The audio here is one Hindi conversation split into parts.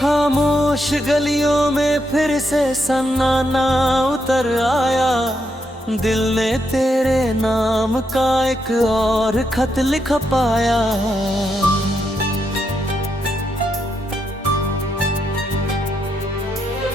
खामोश गलियों में फिर से सन्नाटा उतर आया। दिल ने तेरे नाम का एक और खत लिख पाया।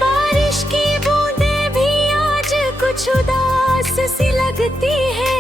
बारिश की बूंदें भी आज कुछ उदास सी लगती है,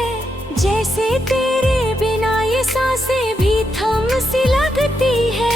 जैसे तेरे बिना ये सांसें भी थम सी लगती है।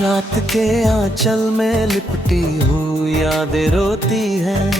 रात के आंचल में लिपटी हुई यादें रोती हैं।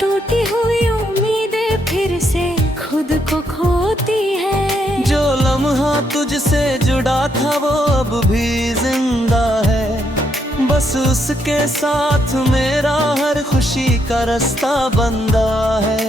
टूटी हुई उम्मीदें फिर से खुद को खोती है। जो लम्हा तुझसे जुड़ा था वो अब भी जिंदा है। बस उसके साथ मेरा हर खुशी का रास्ता बंदा है।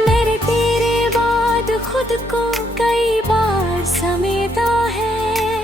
मैंने तेरे बाद खुद को कई बार समेटा है।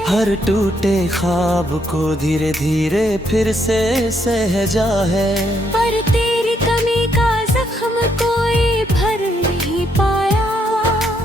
हर टूटे ख्वाब को धीरे धीरे फिर से सहजा है। पर तेरी कमी का जख्म कोई भर नहीं पाया।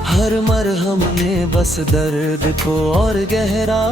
हर मरहम ने बस दर्द को और गहरा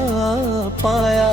पाया।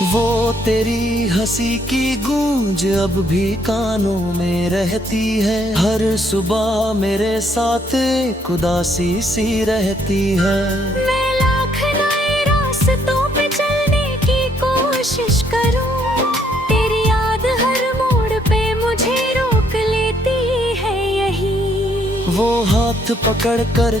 वो तेरी हंसी की गूंज अब भी कानों में रहती है। हर सुबह मेरे साथ एक उदासी सी रहती है। मैं लाख नए रास्तों पे चलने की कोशिश करूं, तेरी याद हर मोड़ पे मुझे रोक लेती है यही। वो हाथ पकड़ कर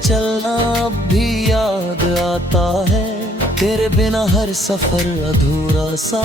चलना अब भी याद आता है। तेरे बिना हर सफर अधूरा सा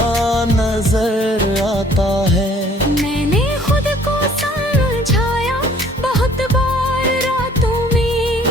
नजर आता है। मैंने खुद को समझाया बहुत बार रातों में,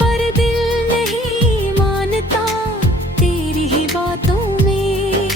पर दिल नहीं मानता तेरी ही बातों में।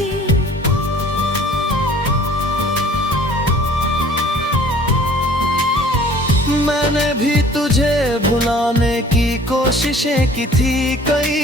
मैंने भी तुझे भुलाने की कोशिशें की थी कई,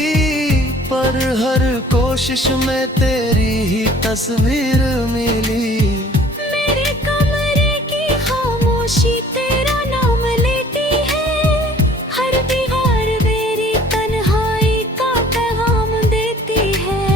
पर हर कोशिश में तेरी ही तस्वीर मिली। मेरे कमरे की खामोशी तेरा नाम लेती है। हर दीवार मेरी तन्हाई का पैगाम देती है।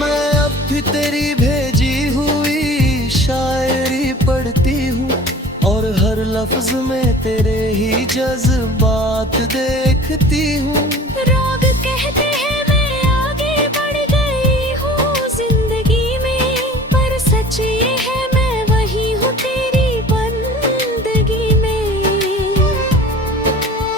मैं अब भी तेरी भेजी हुई शायरी पढ़ती हूँ, और हर लफ्ज में तेरे ही जज्बात देखती हूँ। राग कहते हैं मैं आगे बढ़ गई हूँ जिंदगी में, पर सच ये है मैं वही हूँ तेरी बंदगी में।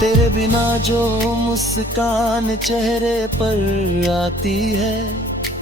तेरे बिना जो मुस्कान चेहरे पर आती है,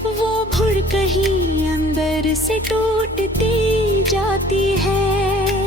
वो भुड़ कहीं अंदर से टूटती जाती है।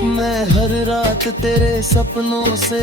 मैं हर रात तेरे सपनों से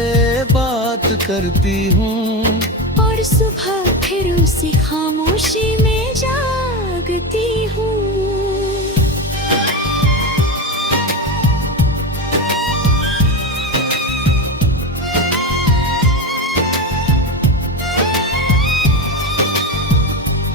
बात करती हूँ, और सुबह फिर उसी खामोशी में जागती हूँ।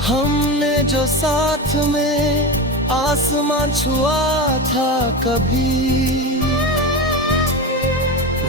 हमने जो साथ में आसमां छुआ था कभी,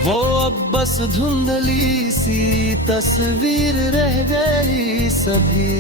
वो अब बस धुंधली सी तस्वीर रह गई सभी।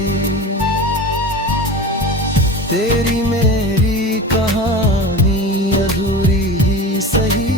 तेरी मेरी कहानी अधूरी ही सही,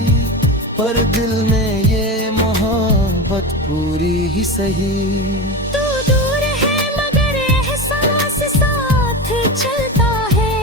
पर दिल में ये मोहब्बत पूरी ही सही। तू दूर है मगर एहसास साथ चलता है।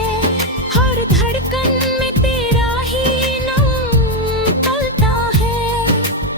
हर धड़कन में तेरा ही नाम पलता है।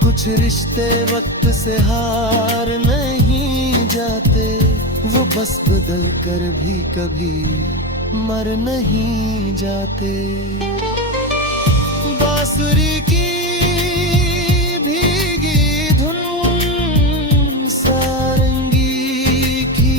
कुछ रिश्ते वक्त से हार नहीं जाते, वो बस बदल कर भी कभी मर नहीं जाते। बांसुरी की भीगी धुन, सारंगी की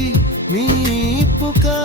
मीठी पुकार,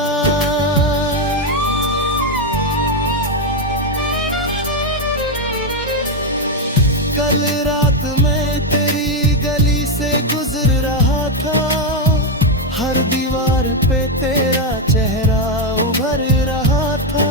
पे तेरा चेहरा उभर रहा था।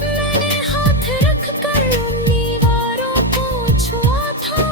मैंने हाथ रख कर उन दीवारों को छुआ था,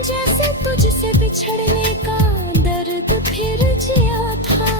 जैसे तुझसे बिछड़ने का दर्द फिर जिया था।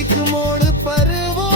एक मोड़ पर वो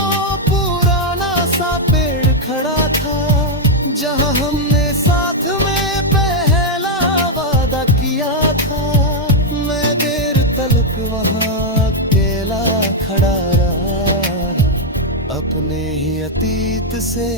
पुराना सा पेड़ खड़ा था, जहाँ हमने साथ में पहला वादा किया था। मैं देर तलक वहाँ अकेला खड़ा रहा, अपने ही अतीत से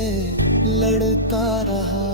लड़ता रहा।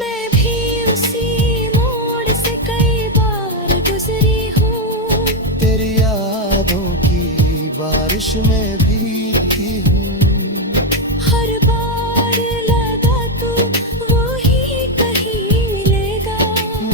मैं भी उसी मोड़ से कई बार गुजरी हूँ, तेरी यादों की बारिश में भीगी हूँ। हर बार लगा तू वो ही कहीं मिलेगा,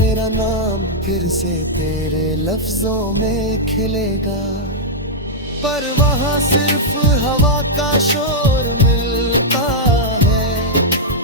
मेरा नाम फिर से तेरे लफ्जों में खिलेगा। पर वहाँ सिर्फ हवा का शोर मिलता है,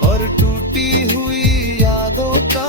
और टूटी हुई यादों का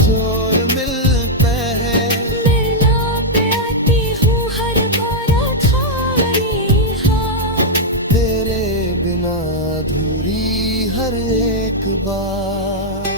जोर मिलता है। मिलना पे आती हूँ हर बार थारी हाँ, तेरे बिना अधूरी हर एक बार।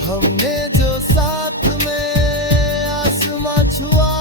हमने जो साथ में आसमां छुआ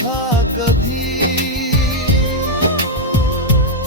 था कभी,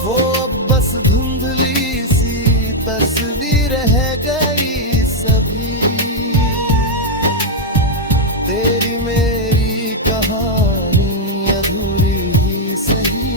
वो अब बस धुंधली सी तस्वीर रह गई सभी। तेरी मेरी कहानी अधूरी ही सही,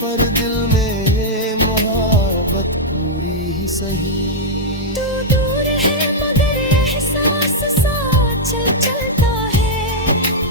पर दिल में ये मोहब्बत पूरी ही सही। तू दूर है मगर एहसास साथ चलता है,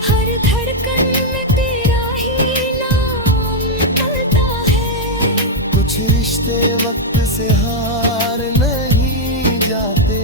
हर धड़कन में तेरा ही नाम निकलता है। कुछ रिश्ते वक्त से हार नहीं जाते,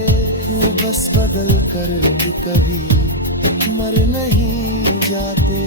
वो बस बदल कर कभी मर नहीं जाते।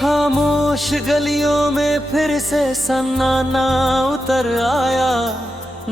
खामोश गलियों में फिर से सन्नाटा उतर आया,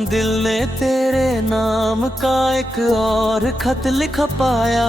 दिल ने तेरे नाम का एक और खत लिख पाया।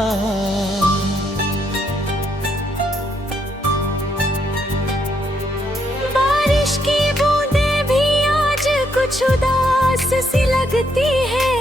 बारिश की बूंदें भी आज कुछ उदास सी लगती है,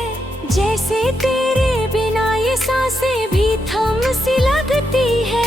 जैसे तेरे बिना ये सांसें भी थम सी लगती है।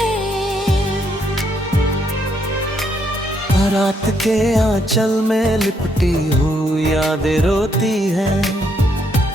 रात के आंचल में लिपटी हुई यादें रोती हैं,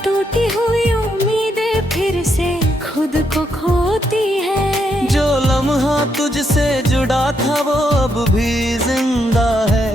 टूटी हुई उम्मीदें फिर से खुद को खोती है। जो लम्हा तुझसे जुड़ा था वो अब भी जिंदा है,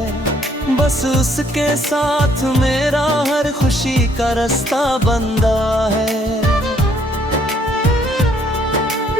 बस उसके साथ मेरा हर खुशी का रास्ता बंदा है।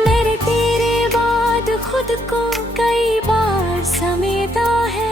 मैंने तेरे बाद खुद को कई बार समेटा है,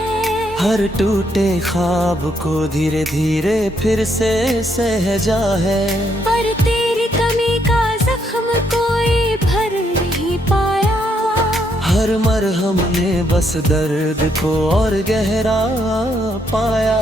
हर टूटे ख्वाब को धीरे धीरे फिर से सहजा है। पर तेरी कमी का जख्म कोई भर नहीं पाया, हर मरहम ने बस दर्द को और गहरा पाया।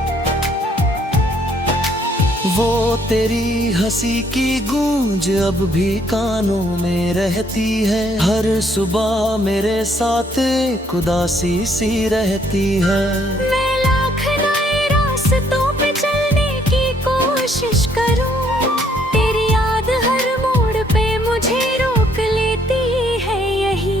वो तेरी हंसी की गूंज अब भी कानों में रहती है, हर सुबह मेरे साथ एक उदासी सी रहती है। मैं लाख नए रास्तों पे चलने की कोशिश करूं, तेरी याद हर मोड़ पे मुझे रोक लेती है यही।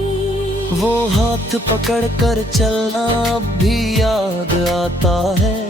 वो हाथ पकड़ कर चलना अब भी याद आता है,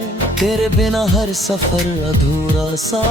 तेरे बिना हर सफर अधूरा सा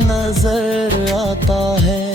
नजर आता है।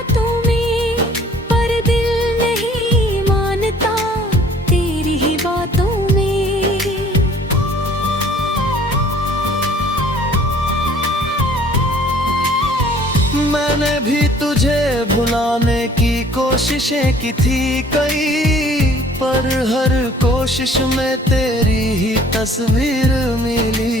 भी तुझे भुलाने की कोशिशें की थी कई, पर हर कोशिश में तेरी ही तस्वीर मिली।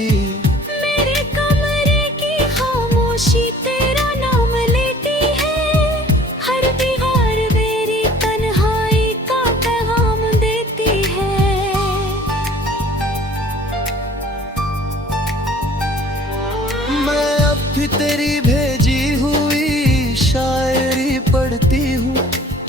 मेरे कमरे की खामोशी तेरा नाम लेती है, हर दीवार मेरी तन्हाई का पैगाम देती है। मैं अब भी तेरी भेजी हुई शायरी पढ़ती हूँ,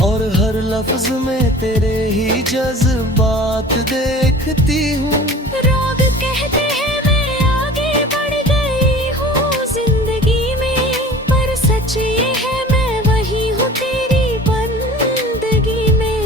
और हर लफ्ज में तेरे ही जज्बात देखती हूँ। राग कहते हैं मैं आगे बढ़ गई हूँ जिंदगी में, पर सच ये है मैं वही हूँ तेरी बंदगी में।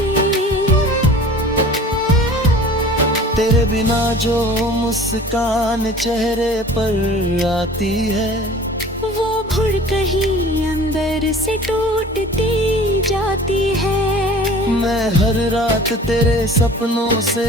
तेरे बिना जो मुस्कान चेहरे पर आती है, वो भुड़ कहीं अंदर से टूटती जाती है। मैं हर रात तेरे सपनों से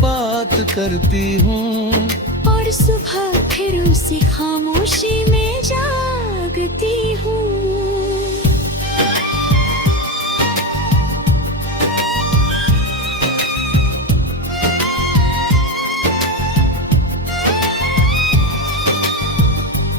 बात करती हूँ, और सुबह फिर उसी खामोशी में जागती हूँ।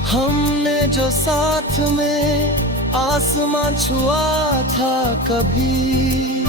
हमने जो साथ में आसमां छुआ था कभी,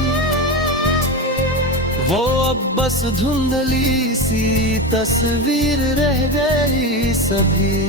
वो अब बस धुंधली सी तस्वीर रह गई सभी।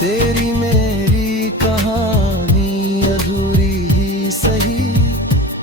तेरी मेरी कहानी अधूरी ही सही,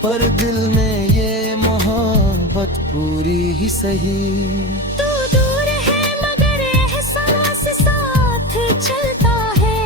पर दिल में ये मोहब्बत पूरी ही सही। तू दूर है मगर एहसास साथ चलता है,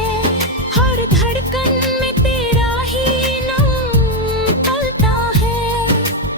हर धड़कन में तेरा ही नाम पलता है।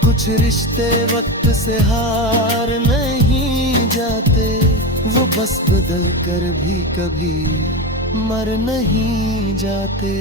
कुछ रिश्ते वक्त से हार नहीं जाते, वो बस बदल कर भी कभी मर नहीं जाते।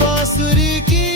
बांसुरी की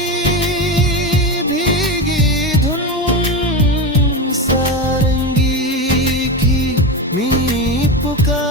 भीगी धुन, सारंगी की मीठी पुकार,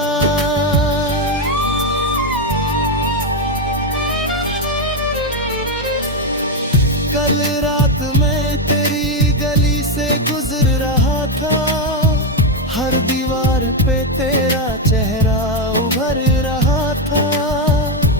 कल रात में तेरी गली से गुजर रहा था, हर दीवार पे तेरा चेहरा उभर रहा था।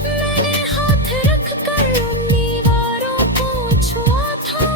मैंने हाथ रख कर उन दीवारों को छुआ था,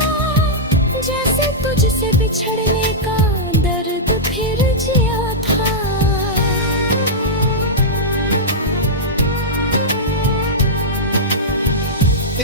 जैसे तुझसे बिछड़ने का दर्द फिर जिया था।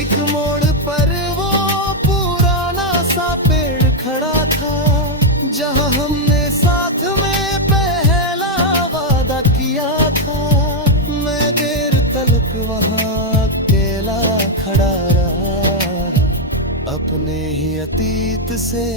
एक मोड़ पर वो पुराना सा पेड़ खड़ा था, जहाँ हमने साथ में पहला वादा किया था। मैं देर तलक वहाँ अकेला खड़ा रहा, अपने ही अतीत से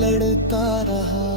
लड़ता रहा।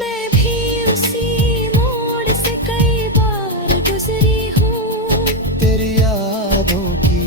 मैं भी उसी मोड़ से कई बार गुजरी हूँ, तेरी यादों की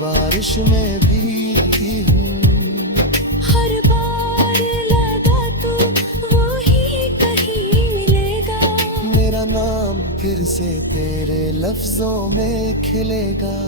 बारिश में भीगी हूँ। हर बार लगा तू वो ही कहीं मिलेगा, मेरा नाम फिर से तेरे लफ्जों में खिलेगा।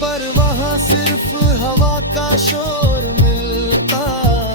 पर वहाँ सिर्फ हवा का शोर मिलता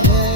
है,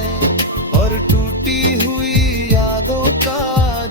और टूटी हुई यादों का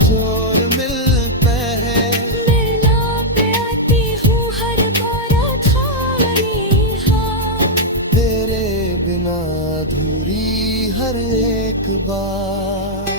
जोर मिलता है। मिलना पे आती हूँ हर बार खाली हाँ, तेरे बिना अधूरी हर एक बार।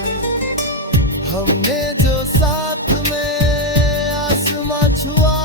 हमने जो साथ में आसमां छुआ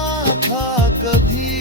था कभी,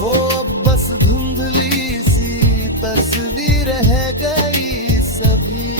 वो अब बस धुंधली सी तस्वीर रह गई सभी।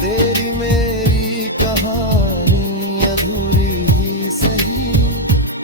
तेरी मेरी कहानी अधूरी ही सही,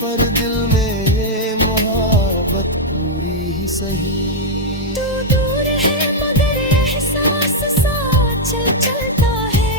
पर दिल में ये मोहब्बत पूरी ही सही। तू दूर है मगर एहसास साथ चलता है,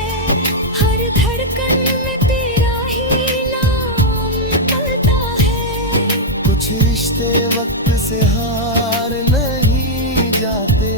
हर धड़कन में तेरा ही नाम पलता है। कुछ रिश्ते वक्त से हार नहीं जाते,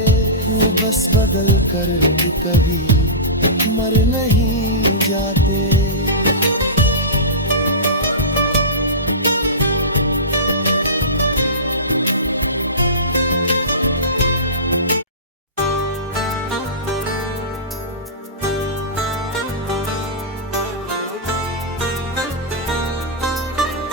वो बस बदल कर भी कभी मर नहीं जाते।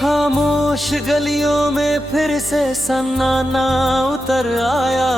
खामोश गलियों में फिर से सन्नाटा उतर आया।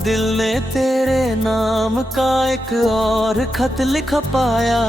दिल ने तेरे नाम का एक और खत लिख पाया।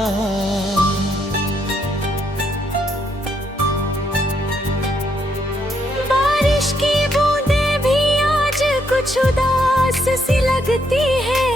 बारिश की बूंदें भी आज कुछ उदास सी लगती है,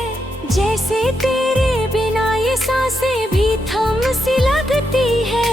जैसे तेरे बिना ये सांसें भी थम सी लगती है।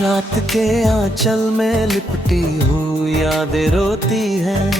रात के आंचल में लिपटी हुई यादें रोती हैं।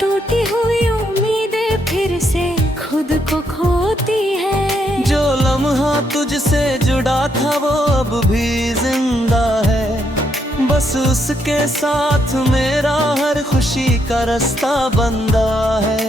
टूटी हुई उम्मीदें फिर से खुद को खोती है। जो लम्हा तुझसे जुड़ा था वो अब भी जिंदा है। बस उसके साथ मेरा हर खुशी का रास्ता बंदा है।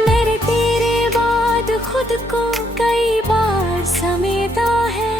मैंने तेरे बाद खुद को कई बार समेटा है।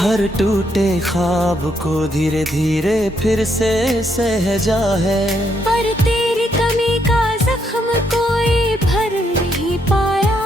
हर टूटे ख्वाब को धीरे धीरे फिर से सहजा है। पर तेरी कमी का जख्म कोई भर नहीं पाया।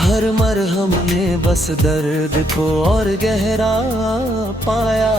हर मरहम ने बस दर्द को और गहरा पाया।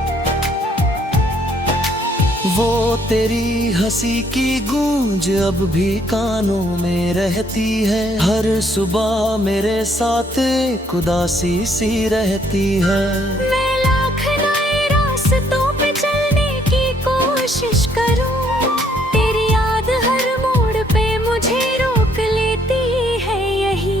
वो तेरी हंसी की गूंज अब भी कानों में रहती है। हर सुबह मेरे साथ एक उदासी सी रहती है। मैं लाख नए रास्तों पे चलने की कोशिश करूं, तेरी याद हर मोड़ पे मुझे रोक लेती है यही।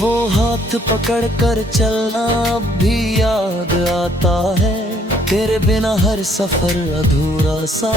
वो हाथ पकड़ कर चलना अब भी याद आता है। तेरे बिना हर सफर अधूरा सा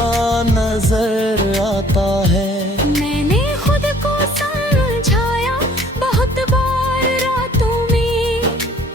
नजर आता है। मैंने खुद को समझाया बहुत बार रातों में,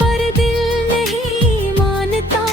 पर दिल नहीं मानता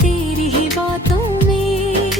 तेरी ही बातों में।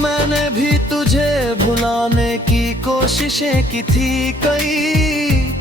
मैंने भी तुझे भुलाने की कोशिशें की थी कई,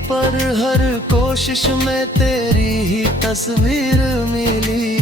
पर हर कोशिश में तेरी ही तस्वीर मिली।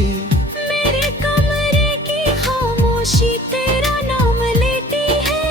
मेरे कमरे की खामोशी तेरा नाम लेती है।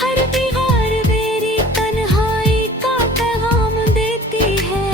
हर दीवार मेरी तन्हाई का पैगाम देती है।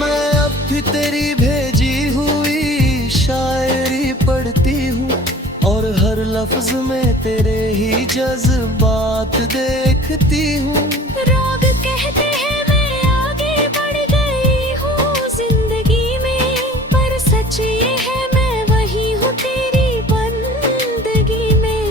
मैं अब भी तेरी भेजी हुई शायरी पढ़ती हूँ, और हर लफ्ज में तेरे ही जज्बात देखती हूँ। राग कहते हैं मैं आगे बढ़ गई हूँ जिंदगी में, पर सच ये है मैं वही हूँ तेरी बंदगी में।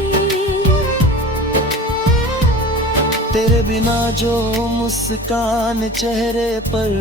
तेरे बिना जो मुस्कान चेहरे पर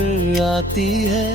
आती है,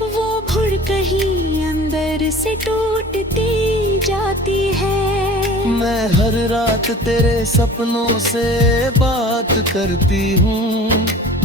वो भुड़ कहीं अंदर से टूटती जाती है। मैं हर रात तेरे सपनों से बात करती हूँ,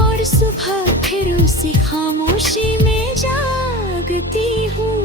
और सुबह फिर उसी खामोशी में जागती हूँ।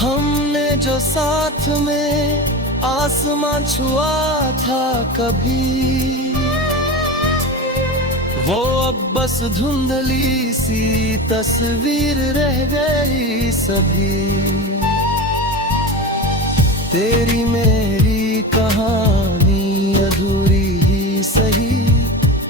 हमने जो साथ में आसमां छुआ था कभी, वो अब बस धुंधली सी तस्वीर रह गई सभी। तेरी मेरी कहानी अधूरी ही सही,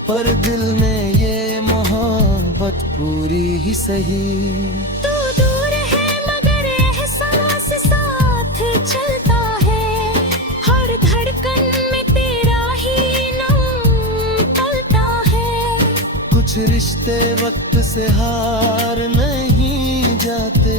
पर दिल में ये मोहब्बत पूरी ही सही। तू दूर है मगर एहसास कुछ रिश्ते वक्त से हार नहीं जाते,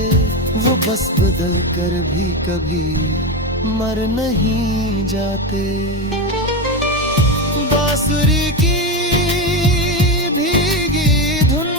वो बस बदल कर भी कभी मर नहीं जाते। बांसुरी की भीगी धुन,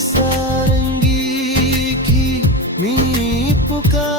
सारंगी की मीठी पुकार,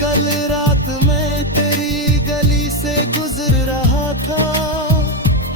कल रात मैं तेरी गली से गुजर रहा था,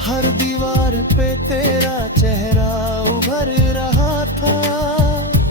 हर दीवार पे तेरा चेहरा उभर रहा था।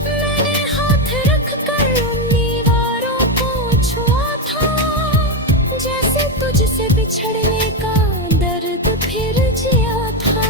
मैंने हाथ रख कर उन दीवारों को छुआ था, जैसे तुझसे बिछड़ने का दर्द फिर जिया था।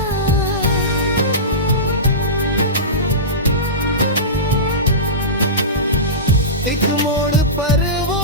एक मोड़ पर वो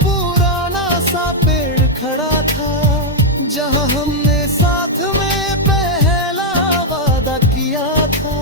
पुराना सा पेड़ खड़ा था, जहाँ हमने साथ में पहला वादा किया था।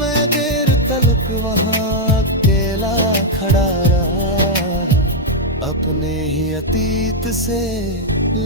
मैं देर तलक वहाँ अकेला खड़ा रहा, अपने ही अतीत से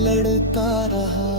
लड़ता रहा।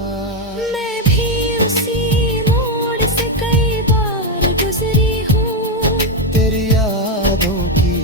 मैं भी उसी मोड़ से कई बार गुजरी हूँ, तेरी यादों की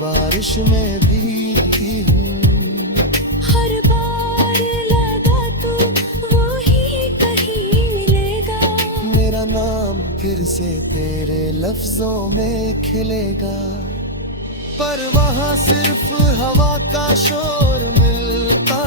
बारिश में भीगी हूँ। हर बार लगा तू वो ही कहीं मिलेगा, मेरा नाम फिर से तेरे लफ्जों में खिलेगा। पर वहाँ सिर्फ हवा का शोर मिलता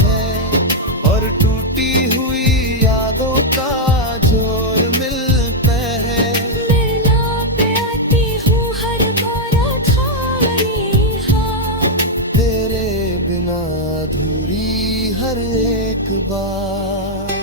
है, और टूटी हुई यादों का जोर मिलता है। मिलना पे आती हूँ हर बार खाली हाँ, तेरे बिना अधूरी हर एक बार।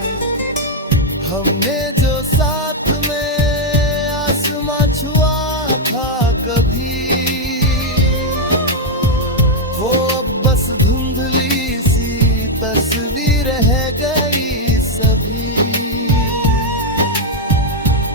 हमने जो साथ में आसमां छुआ था कभी, वो अब बस धुंधली सी तस्वीर रह गई सभी।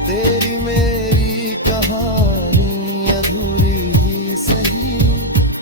तेरी मेरी कहानी अधूरी ही सही,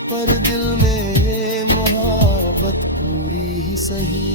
पर दिल में ये मोहब्बत पूरी ही सही।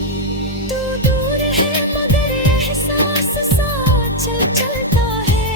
तू दूर है मगर एहसास साथ चल चलता है,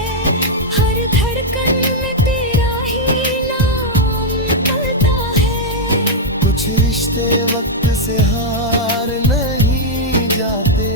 हर धड़कन में तेरा ही नाम निकलता है। कुछ रिश्ते वक्त से हार नहीं जाते,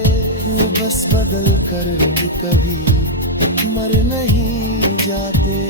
वो बस बदल कर भी कभी मर नहीं जाते।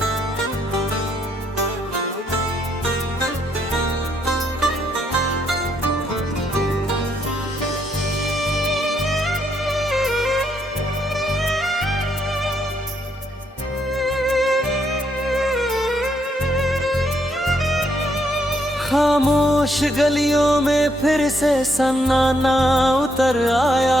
खामोश गलियों में फिर से सन्नाटा उतर आया,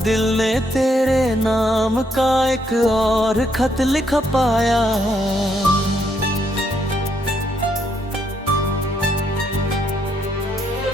दिल ने तेरे नाम का एक और खत लिख पाया।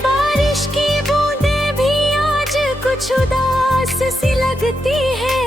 बारिश की बूंदें भी आज कुछ उदास सी लगती है,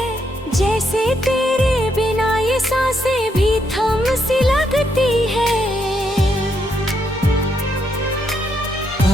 जैसे तेरे बिना ये सांसें भी थम सी लगती है।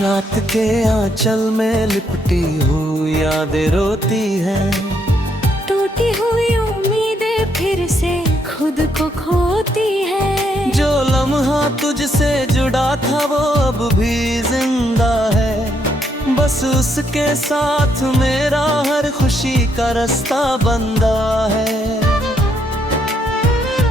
रात के आंचल में लिपटी हुई यादें रोती हैं, टूटी हुई उम्मीदें फिर से खुद को खोती है। जो लम्हा तुझसे जुड़ा था वो अब भी जिंदा है, बस उसके साथ मेरा हर खुशी का रास्ता बंदा है।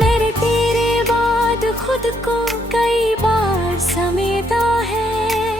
मैंने तेरे बाद खुद को कई बार समेटा है,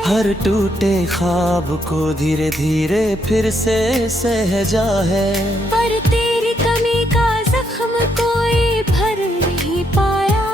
हर टूटे ख्वाब को धीरे धीरे फिर से सहजा है। पर तेरी कमी का जख्म कोई भर नहीं पाया,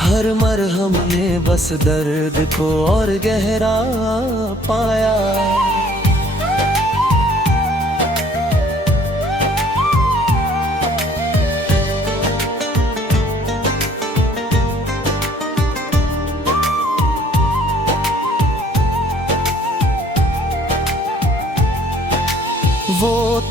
हर मरहम ने बस दर्द को और गहरा पाया।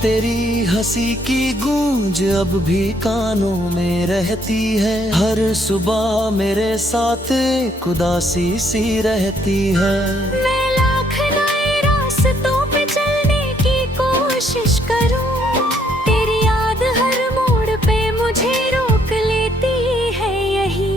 तेरी हंसी की गूंज अब भी कानों में रहती है, हर सुबह मेरे साथ एक उदासी सी रहती है। मैं लाख नए रास्तों पे चलने की कोशिश करूं, तेरी याद हर मोड़ पे मुझे रोक लेती है यही।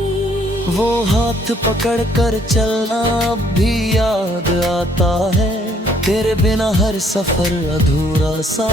वो हाथ पकड़ कर चलना अब भी याद आता है, तेरे बिना हर सफर अधूरा सा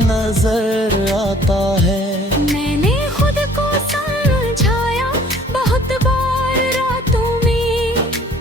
नजर आता है। मैंने खुद को समझाया बहुत बार रातों में,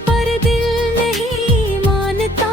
पर दिल नहीं मानता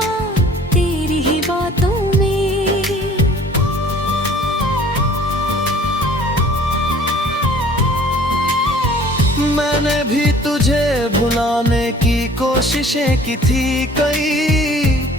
तेरी ही बातों में। मैंने भी तुझे भुलाने की कोशिशें की थी कई,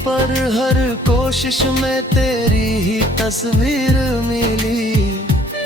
पर हर कोशिश में तेरी ही तस्वीर मिली।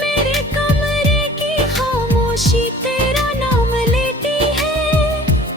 मेरे कमरे की खामोशी तेरा नाम लेती है,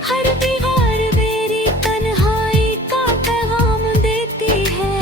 हर दीवार मेरी तन्हाई का पैगाम देती है।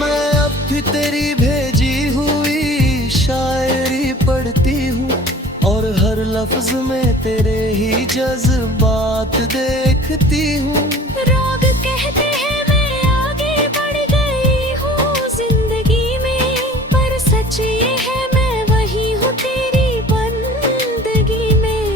मैं अब भी तेरी भेजी हुई शायरी पढ़ती हूँ, और हर लफ्ज में तेरे ही जज्बात देखती हूँ। राग कहते हैं मैं आगे बढ़ गई हूँ जिंदगी में, पर सच ये है मैं वही हूँ तेरी बंदगी में।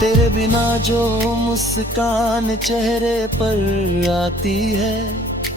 तेरे बिना जो मुस्कान चेहरे पर आती है,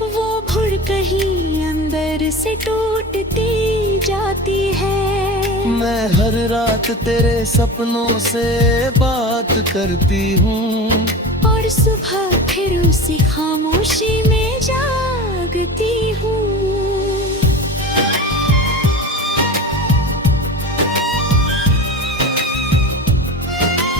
वो भुर कहीं अंदर से टूटती जाती है। मैं हर रात तेरे सपनों से बात करती हूँ, और सुबह फिर उसी खामोशी में जागती हूँ।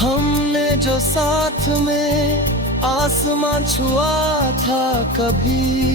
हमने जो साथ में आसमां छुआ था कभी,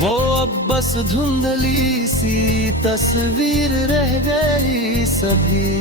वो अब बस धुंधली सी तस्वीर रह गई सभी।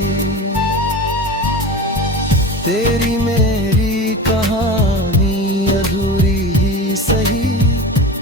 तेरी मेरी कहानी अधूरी ही सही,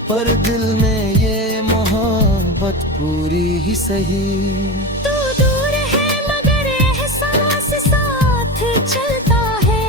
पर दिल में ये मोहब्बत पूरी ही सही। तू दूर है मगर एहसास साथ चलता है,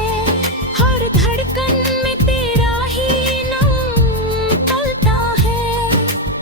हर धड़कन में तेरा ही नाम पलता है।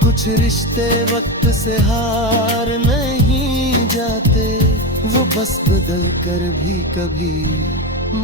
कुछ रिश्ते वक्त से हार नहीं जाते, वो बस बदल कर भी कभी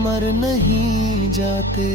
मर नहीं जाते।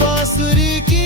बांसुरी की